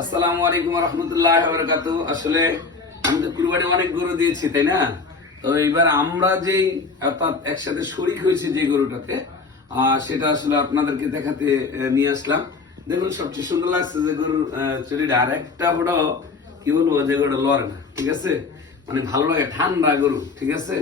আসসালামু আলাইকুম রহমতুল্লাহ বারাকাতু। আসলে আমি তো কুরবানি অনেক গরু দিয়েছি, তাই না? তো এবার আমরা যেই অর্থাৎ একসাথে শরিক হয়েছি যে গরুটাতে, সেটা আসলে আপনাদেরকে দেখাতে নিয়ে আসলাম। দেখুন, সবচেয়ে সুন্দর লাগছে যে গরুর চুরিটা। আর একটা বড় কি বলবো, যে গরুটা লড়ে না, ঠিক আছে? মানে ভালো লাগে, ঠান্ডা গরু, ঠিক আছে?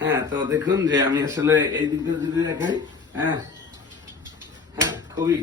হ্যাঁ, তো দেখুন যে আমি আসলে এই দিকটা যদি দেখাই, হ্যাঁ হ্যাঁ, খুবই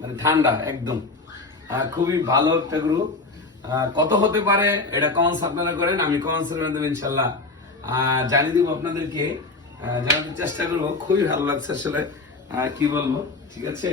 মানে ঠান্ডা একদম। খুবই ভালো একটা গরু। কত হতে পারে এটা কমেন্টস আপনারা করেন, আমি কমেন্টসের মাধ্যমে ইনশাল্লাহ জানিয়ে দিব আপনাদেরকে, জানাতে চেষ্টা করবো। খুবই ভালো লাগছে আসলে, কি বলবো, ঠিক আছে?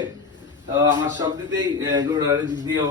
তো আমার সব দিতেই গরুটা দিয়েও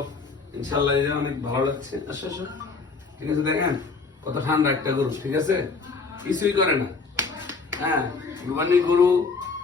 ইনশাল্লাহ অনেক ভালো লাগছে। আসো আসো, ঠিক আছে? দেখেন কত ঠান্ডা একটা গরু, ঠিক আছে? কিছুই করে না। হ্যাঁ, কুরবানি গরু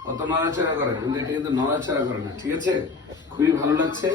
অত নড়াচড়া করে, কিন্তু এটা কিন্তু নড়াচড়া করে না, ঠিক আছে? খুবই ভালো লাগছে।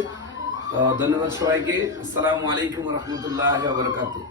তো ধন্যবাদ সবাইকে। আসসালামু আলাইকুম রহমতুল্লাহ বারাকাতুহু।